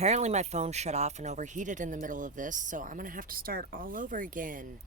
Apparently my phone shut off and overheated in the middle of this, so I'm gonna have to start all over again.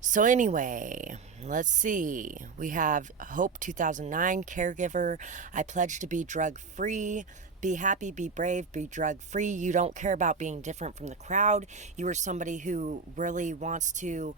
So anyway, let's see. We have Hope 2009, Caregiver. I pledge to be drug free. Be happy, be brave, be drug free. You don't care about being different from the crowd. You are somebody who really wants to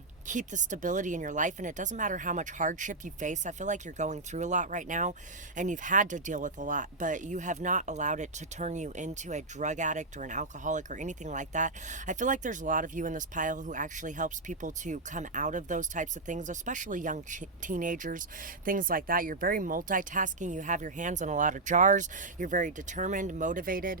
keep the stability in your life, and it doesn't matter how much hardship you face. I feel like you're going through a lot right now and you've had to deal with a lot, but you have not allowed it to turn you into a drug addict or an alcoholic or anything like that. I feel like there's a lot of you in this pile who actually helps people to come out of those types of things, especially young teenagers, things like that. You're very multitasking. You have your hands in a lot of jars. You're very determined, motivated,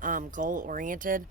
goal oriented.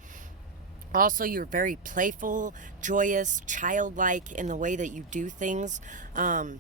Also, you're very playful, joyous, childlike in the way that you do things. I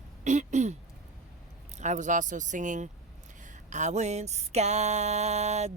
was also singing, I went skydiving,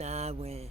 I went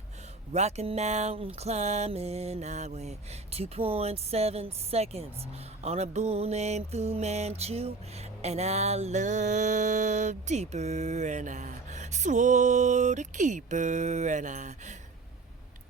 Rocky Mountain climbing, I went 2.7 seconds on a bull named Fu Manchu, and I loved deeper, and I swore to keep her, and I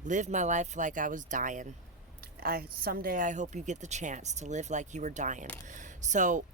lived my life like I was dying. Someday I hope you get the chance to live like you were dying. So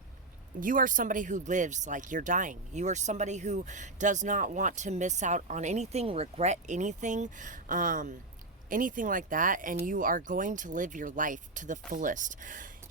you are somebody who lives like you're dying. You are somebody who does not want to miss out on anything, regret anything, anything like that. And you are going to live your life to the fullest.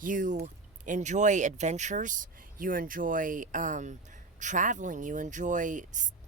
You enjoy adventures. You enjoy traveling. You enjoy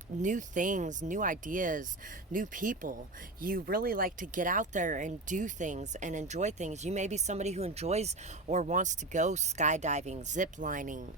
new things, new ideas, new people. You really like to get out there and do things and enjoy things. You may be somebody who enjoys or wants to go skydiving, zip lining,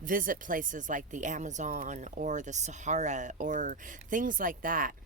visit places like the Amazon or the Sahara or things like that.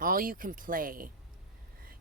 All you can play.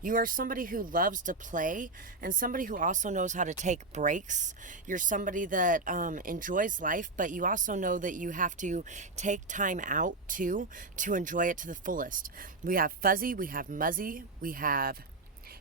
You are somebody who loves to play and somebody who also knows how to take breaks. You're somebody that enjoys life, but you also know that you have to take time out too to enjoy it to the fullest. We have Fuzzy, we have Muzzy, we have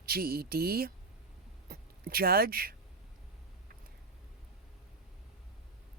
GED, Judge,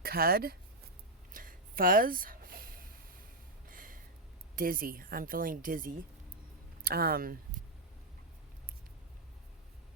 Cud, Fuzz, Dizzy. I'm feeling dizzy.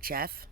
Jeff.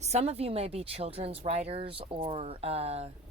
Some of you may be children's writers or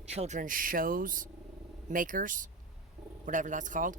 children's shows makers, whatever that's called.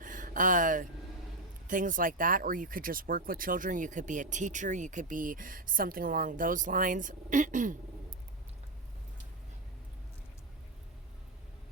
Things like that, or you could just work with children. You could be a teacher. You could be something along those lines.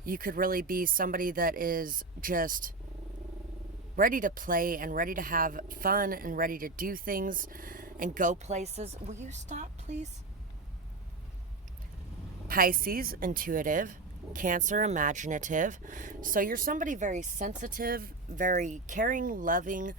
You could really be somebody that is just ready to play and ready to have fun and ready to do things and go places. Will you stop, please? Pisces, intuitive. Cancer, imaginative. So you're somebody very sensitive, very caring, loving,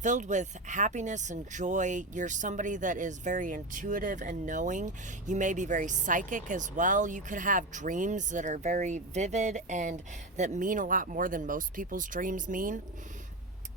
filled with happiness and joy. You're somebody that is very intuitive and knowing. You may be very psychic as well. You could have dreams that are very vivid and that mean a lot more than most people's dreams mean.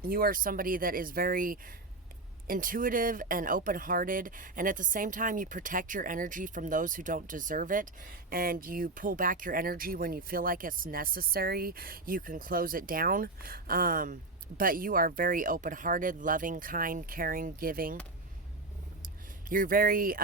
You are somebody that is very intuitive and open-hearted, and at the same time you protect your energy from those who don't deserve it, and you pull back your energy when you feel like it's necessary. You can close it down. But you are very open-hearted, loving, kind, caring, giving. You're very,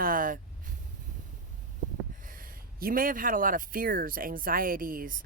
you may have had a lot of fears, anxieties,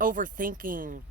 overthinking,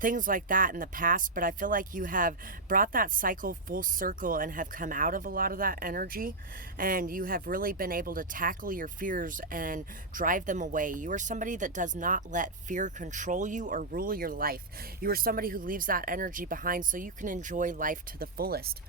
things like that in the past, but I feel like you have brought that cycle full circle and have come out of a lot of that energy, and you have really been able to tackle your fears and drive them away. You are somebody that does not let fear control you or rule your life. You are somebody who leaves that energy behind so you can enjoy life to the fullest.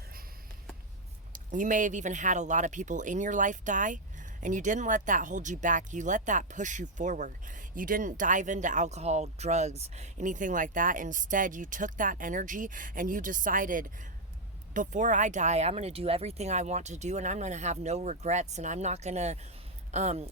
You may have even had a lot of people in your life die, and you didn't let that hold you back. You let that push you forward. You didn't dive into alcohol, drugs, anything like that. Instead, you took that energy and you decided, before I die, I'm going to do everything I want to do, and I'm going to have no regrets, and I'm not going to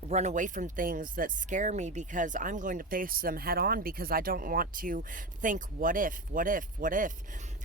run away from things that scare me, because I'm going to face them head on, because I don't want to think, what if?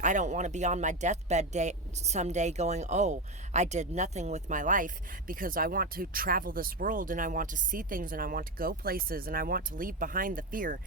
I don't want to be on my deathbed day someday going, oh, I did nothing with my life, because I want to travel this world and I want to see things and I want to go places and I want to leave behind the fear.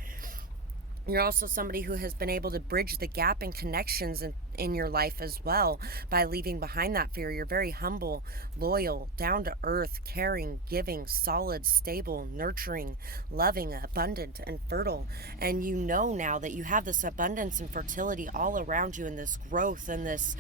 You're also somebody who has been able to bridge the gap in connections in your life as well by leaving behind that fear. You're very humble, loyal, down to earth, caring, giving, solid, stable, nurturing, loving, abundant, and fertile. And you know now that you have this abundance and fertility all around you, and this growth and this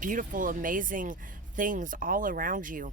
beautiful, amazing things all around you,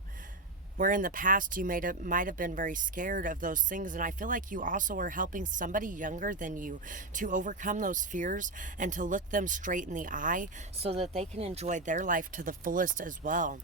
where in the past you might have been very scared of those things. And I feel like you also are helping somebody younger than you to overcome those fears and to look them straight in the eye so that they can enjoy their life to the fullest as well.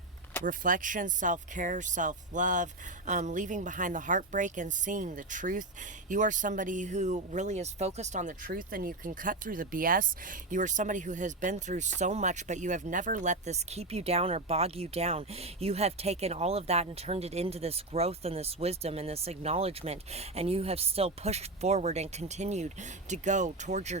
Reflection, self-care, self-love, leaving behind the heartbreak and seeing the truth. You are somebody who really is focused on the truth, and you can cut through the BS. You are somebody who has been through so much, but you have never let this keep you down or bog you down. You have taken all of that and turned it into this growth and this wisdom and this acknowledgement, and you have still pushed forward and continued to go towards your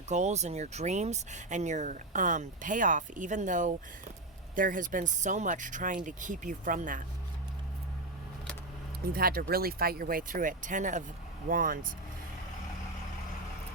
goals and your dreams and your payoff, even though there has been so much trying to keep you from that. You've had to really fight your way through it. 10 of Wands.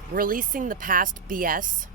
Releasing the past BS.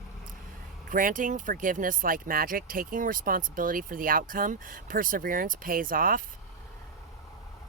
Granting forgiveness like magic. Taking responsibility for the outcome. Perseverance pays off.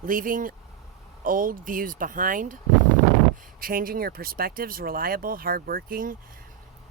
Leaving old views behind. Changing your perspectives. Reliable, hardworking.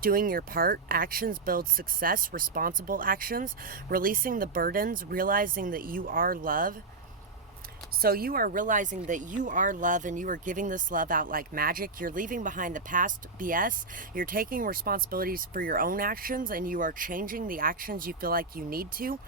Doing your part. Actions build success. Responsible actions. Releasing the burdens. Realizing that you are love. So you are realizing that you are love, and you are giving this love out like magic. You're leaving behind the past BS. You're taking responsibilities for your own actions, and you are changing the actions you feel like you need to.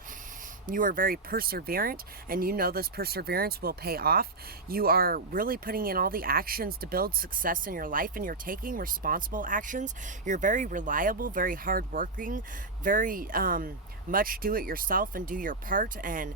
You are very perseverant, and you know this perseverance will pay off. You are really putting in all the actions to build success in your life, and you're taking responsible actions. You're very reliable, very hardworking, very much do it yourself and do your part, and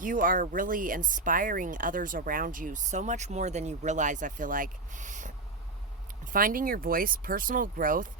you are really inspiring others around you so much more than you realize, I feel like. Finding your voice, personal growth,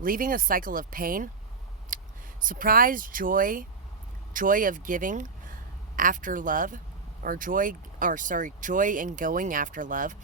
leaving a cycle of pain, surprise, joy of giving after love, joy in going after love.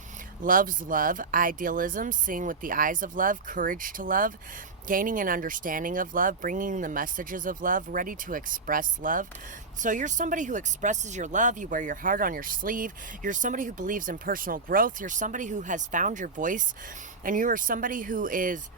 Love's love, idealism, seeing with the eyes of love, courage to love, gaining an understanding of love, bringing the messages of love, ready to express love. So you're somebody who expresses your love. You wear your heart on your sleeve. You're somebody who believes in personal growth. You're somebody who has found your voice, and you are somebody who is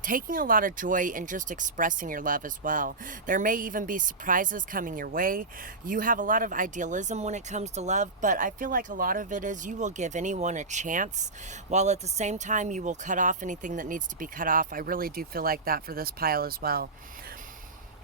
taking a lot of joy in just expressing your love as well. There may even be surprises coming your way. You have a lot of idealism when it comes to love, but I feel like a lot of it is you will give anyone a chance, while at the same time you will cut off anything that needs to be cut off. I really do feel like that for this pile as well.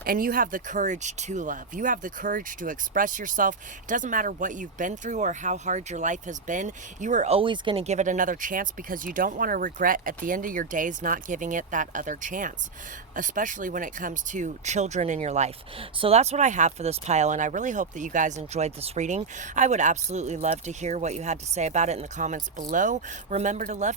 And you have the courage to love. You have the courage to express yourself. It doesn't matter what you've been through or how hard your life has been. You are always going to give it another chance, because you don't want to regret at the end of your days not giving it that other chance, especially when it comes to children in your life. So that's what I have for this pile, and I really hope that you guys enjoyed this reading. I would absolutely love to hear what you had to say about it in the comments below. Remember to love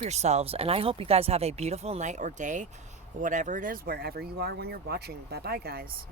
yourselves, and I hope you guys have a beautiful night or day, whatever it is, wherever you are when you're watching. Bye-bye, guys.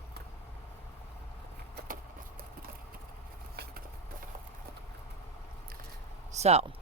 So,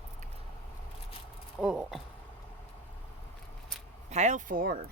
pile 4.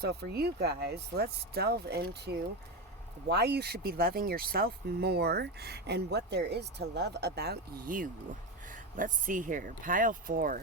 So for you guys, let's delve into why you should be loving yourself more and what there is to love about you. Let's see here. Pile 4.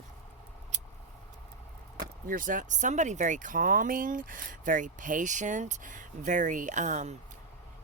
You're somebody very calming, very patient, very,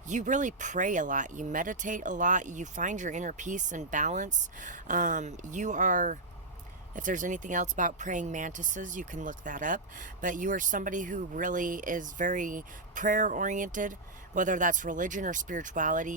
you really pray a lot. You meditate a lot. You find your inner peace and balance. You are, if there's anything else about praying mantises, you can look that up. But you are somebody who really is very prayer-oriented, whether that's religion or spirituality.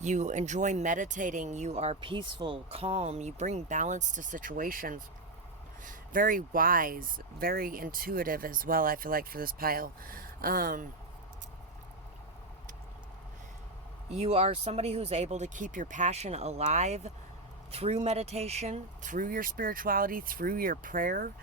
You enjoy meditating. You are peaceful, calm. You bring balance to situations. Very wise, very intuitive as well, I feel like, for this pile. You are somebody who's able to keep your passion alive through meditation, through your spirituality, through your prayer.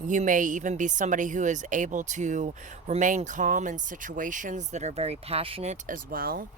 You may even be somebody who is able to remain calm in situations that are very passionate as well.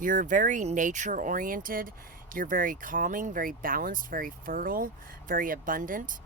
You're very nature oriented. You're very calming, very balanced, very fertile, very abundant.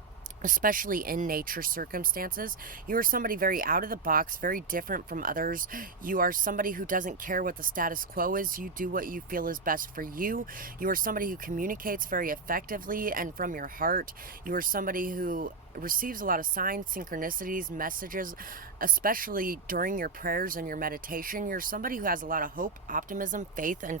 Especially in nature circumstances. You are somebody very out of the box, very different from others. You are somebody who doesn't care what the status quo is. You do what you feel is best for you. You are somebody who communicates very effectively and from your heart. You are somebody who receives a lot of signs, synchronicities, messages, especially during your prayers and your meditation. You're somebody who has a lot of hope, optimism, faith, and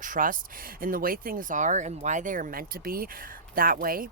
trust in the way things are and why they are meant to be that way.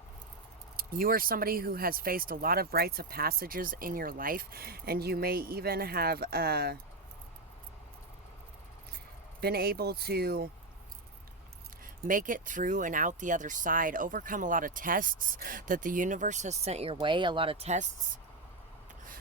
You are somebody who has faced a lot of rites of passages in your life, and you may even have been able to make it through and out the other side, overcome a lot of tests that the universe has sent your way, a lot of tests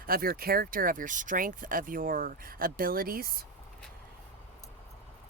of your character, of your strength, of your abilities.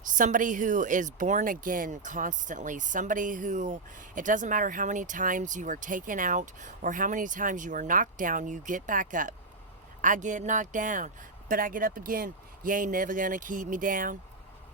Somebody who is born again constantly. Somebody who, it doesn't matter how many times you are taken out or how many times you are knocked down, you get back up. I get knocked down, but I get up again. You ain't never gonna keep me down.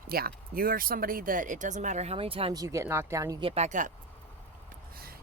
Yeah, you are somebody that it doesn't matter how many times you get knocked down, you get back up.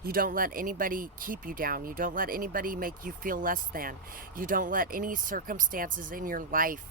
You don't let anybody keep you down. You don't let anybody make you feel less than. You don't let any circumstances in your life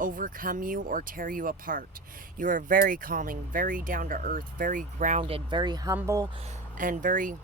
overcome you or tear you apart. You are very calming, very down to earth, very grounded, very humble, and very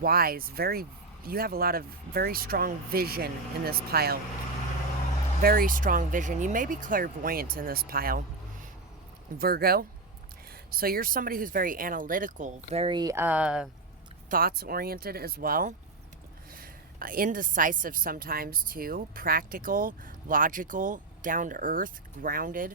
wise. You have a lot of very strong vision in this pile. Very strong vision. You may be clairvoyant in this pile. Virgo. So you're somebody who's very analytical, very thoughts oriented as well. Indecisive sometimes too. Practical, logical, down to earth, grounded,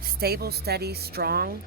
stable, steady, strong.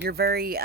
You're very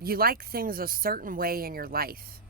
you like things a certain way in your life,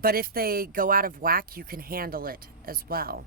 but if they go out of whack, you can handle it as well.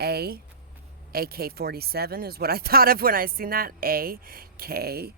AK-47 is what I thought of when I seen that. A-K-E-W,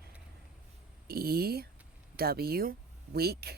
weak.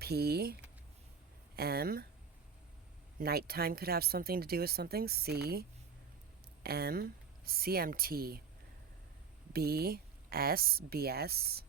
P-M, nighttime could have something to do with something. C-M, CMT, B-S, B-S.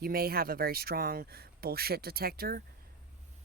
You may have a very strong bullshit detector.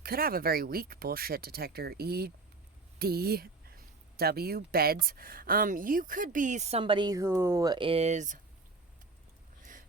Could have a very weak bullshit detector. E-D-W, beds. You could be somebody who is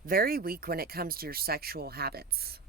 very weak when it comes to your sexual habits.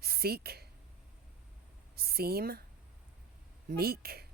Seek, seem, meek.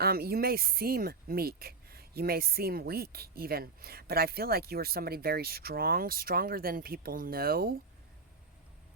You may seem meek. You may seem weak even. But I feel like you are somebody very strong, stronger than people know.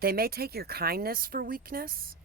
They may take your kindness for weakness.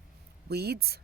Weeds,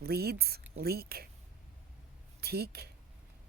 leads, leak, teak,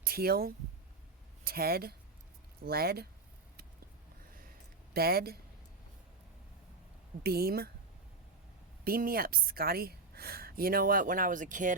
teal, Ted, lead, bed, beam me up, Scotty. You know what, when I was a kid,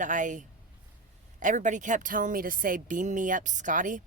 everybody kept telling me to say beam me up, Scotty.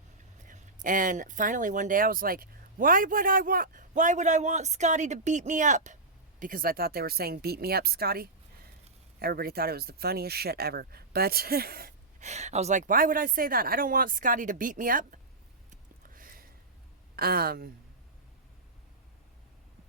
And finally one day I was like, why would I want Scotty to beat me up? Because I thought they were saying beat me up, Scotty. Everybody thought it was the funniest shit ever. But I was like, why would I say that? I don't want Scotty to beat me up.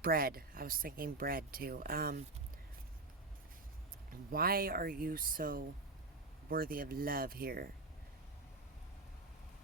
Bread. I was thinking bread too. Why are you so worthy of love here?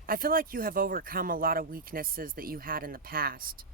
I feel like you have overcome a lot of weaknesses that you had in the past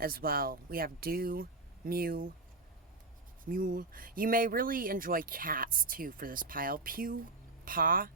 as well. We have do, mule. You may really enjoy cats too for this pile. Pew, paw,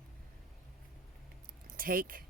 take,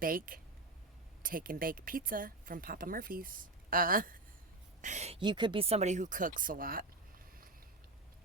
bake, take and bake pizza from Papa Murphy's. You could be somebody who cooks a lot.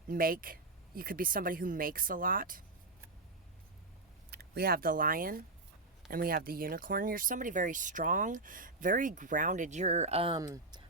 Make. You could be somebody who makes a lot. We have the lion and we have the unicorn. You're somebody very strong, very grounded. Your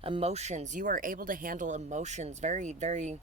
emotions, you are able to handle emotions very, very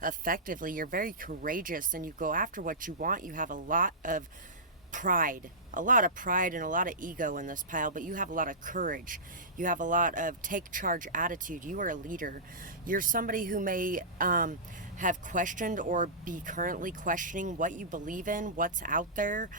effectively. You're very courageous and you go after what you want. You have a lot of pride. A lot of pride and a lot of ego in this pile, but you have a lot of courage. You have a lot of take charge attitude. You are a leader. You're somebody who may have questioned or be currently questioning what you believe in, what's out there.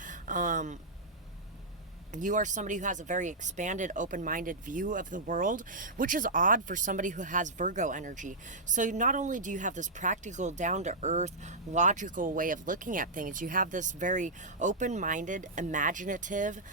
You are somebody who has a very expanded, open-minded view of the world, which is odd for somebody who has Virgo energy. So not only do you have this practical, down-to-earth, logical way of looking at things, you have this very open-minded, imaginative,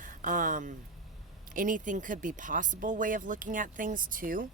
anything could be possible way of looking at things too.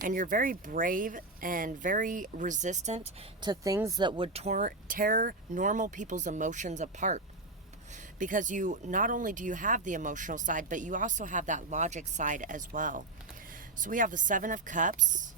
And you're very brave and very resistant to things that would tear normal people's emotions apart. Because you not only do you have the emotional side, but you also have that logic side as well. So we have the Seven of Cups,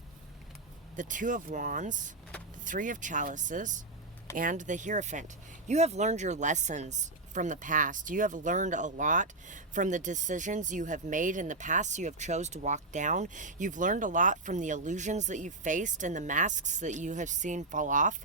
the Two of Wands, the Three of Chalices, and the Hierophant. You have learned your lessons from the past. You have learned a lot from the decisions you have made in the past you have chose to walk down. You've learned a lot from the illusions that you've faced and the masks that you have seen fall off.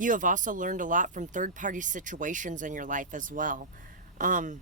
You have also learned a lot from third-party situations in your life as well. You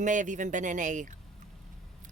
may have even been in a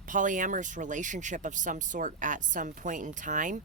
polyamorous relationship of some sort at some point in time.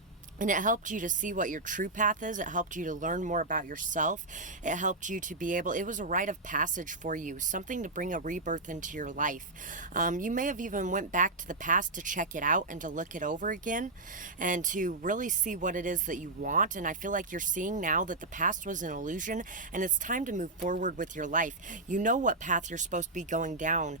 And it helped you to see what your true path is. It helped you to learn more about yourself. It helped you to be able, it was a rite of passage for you, something to bring a rebirth into your life. You may have even went back to the past to check it out and to look it over again and to really see what it is that you want. And I feel like you're seeing now that the past was an illusion and it's time to move forward with your life. You know what path you're supposed to be going down,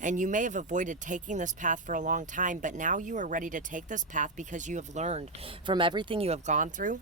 and you may have avoided taking this path for a long time, but now you are ready to take this path because you have learned from everything you have gone through.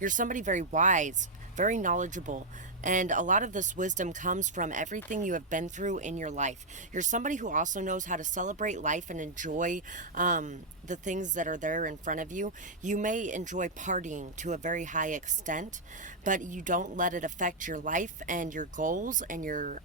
You're somebody very wise, very knowledgeable, and a lot of this wisdom comes from everything you have been through in your life. You're somebody who also knows how to celebrate life and enjoy the things that are there in front of you. You may enjoy partying to a very high extent, but you don't let it affect your life and your goals and your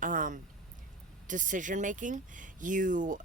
decision making. You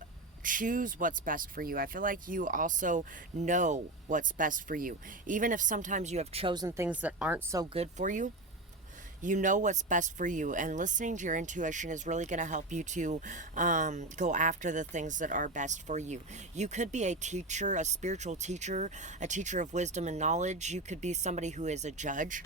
choose what's best for you. I feel like you also know what's best for you. Even if sometimes you have chosen things that aren't so good for you, you know what's best for you. And listening to your intuition is really going to help you to go after the things that are best for you. You could be a teacher, a spiritual teacher, a teacher of wisdom and knowledge. You could be somebody who is a judge.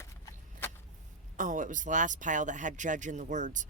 Oh, it was the last pile that had judge in the words.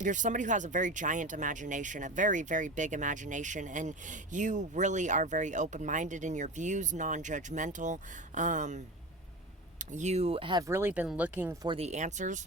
You're somebody who has a very giant imagination, a very, very big imagination, and you really are very open-minded in your views, non-judgmental. You have really been looking for the answers,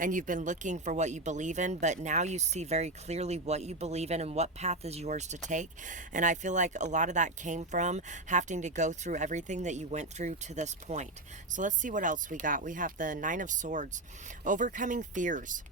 and you've been looking for what you believe in, but now you see very clearly what you believe in and what path is yours to take. And I feel like a lot of that came from having to go through everything that you went through to this point. So let's see what else we got. We have the Nine of Swords, overcoming fears.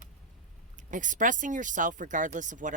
Expressing yourself regardless of what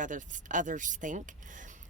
others think.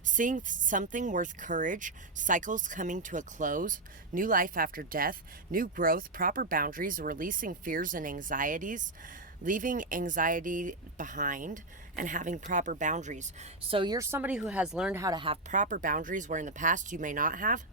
Seeing something worth courage. Cycles coming to a close. New life after death. New growth. Proper boundaries. Releasing fears and anxieties. Leaving anxiety behind and having proper boundaries. So you're somebody who has learned how to have proper boundaries where in the past you may not have.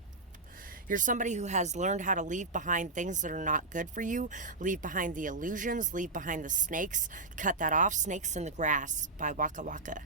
You're somebody who has learned how to leave behind things that are not good for you, leave behind the illusions, leave behind the snakes, cut that off. Snakes in the Grass by Waka Waka,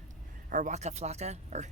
or Waka Flocka, or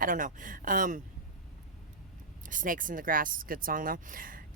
I don't know. Snakes in the Grass, good song though.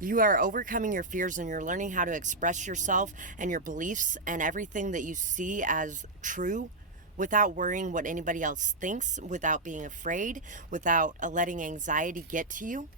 You are overcoming your fears and you're learning how to express yourself and your beliefs and everything that you see as true without worrying what anybody else thinks, without being afraid, without letting anxiety get to you.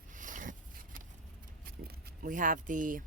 We have the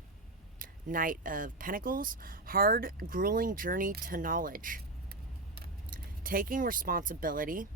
Knight of Pentacles, hard, grueling journey to knowledge. Taking responsibility,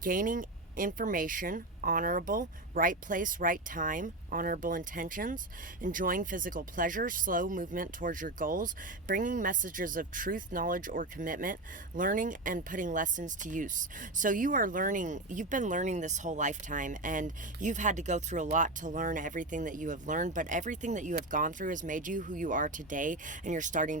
gaining information, honorable, right place, right time, honorable intentions, enjoying physical pleasure, slow movement towards your goals, bringing messages of truth, knowledge, or commitment, learning and putting lessons to use. So you are learning, you've been learning this whole lifetime, and you've had to go through a lot to learn everything that you have learned, but everything that you have gone through has made you who you are today, and you're starting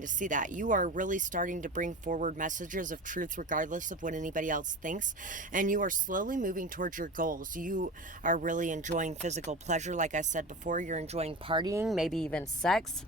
to see that. You are really starting to bring forward messages of truth regardless of what anybody else thinks, and you are slowly moving towards your goals. You are really enjoying physical pleasure. Like I said before, you're enjoying partying, maybe even sex.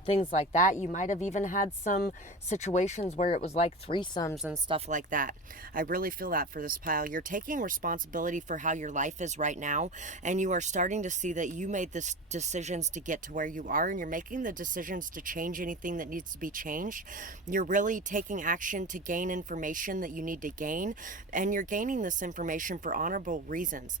things like that. You might have even had some situations where it was like threesomes and stuff like that. I really feel that for this pile. You're taking responsibility for how your life is right now, and you are starting to see that you made the decisions to get to where you are, and you're making the decisions to change anything that needs to be changed. You're really taking action to gain information that you need to gain, and you're gaining this information for honorable reasons.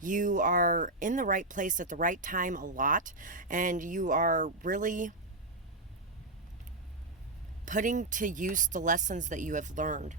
You are in the right place at the right time a lot, and you are really putting to use the lessons that you have learned.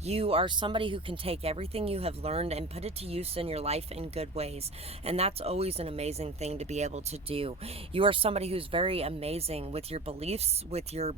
You are somebody who can take everything you have learned and put it to use in your life in good ways. And that's always an amazing thing to be able to do. You are somebody who's very amazing with your beliefs, with your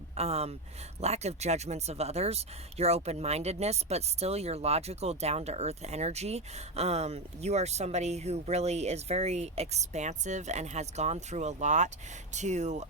lack of judgments of others, your open-mindedness, but still your logical, down-to-earth energy. You are somebody who really is very expansive and has gone through a lot to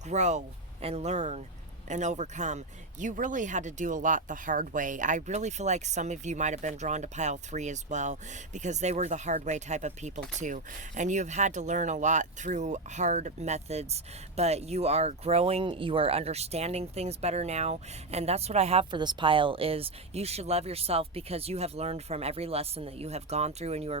grow and learn and overcome. You really had to do a lot the hard way. I really feel like some of you might have been drawn to pile 3 as well, because they were the hard way type of people too. And you've had to learn a lot through hard methods, but you are growing, you are understanding things better now. And that's what I have for this pile, is you should love yourself because you have learned from every lesson that you have gone through, and you are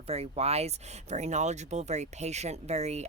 very wise, very knowledgeable, very patient, very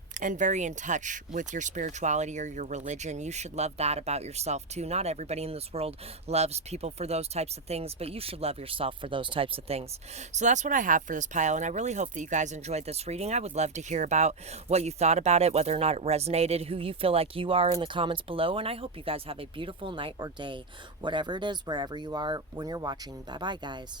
and very in touch with your spirituality or your religion. You should love that about yourself too. Not everybody in this world loves people for those types of things, but you should love yourself for those types of things. So that's what I have for this pile, and I really hope that you guys enjoyed this reading. I would love to hear about what you thought about it, whether or not it resonated, who you feel like you are, in the comments below. And I hope you guys have a beautiful night or day, whatever it is, wherever you are when you're watching. Bye bye, guys.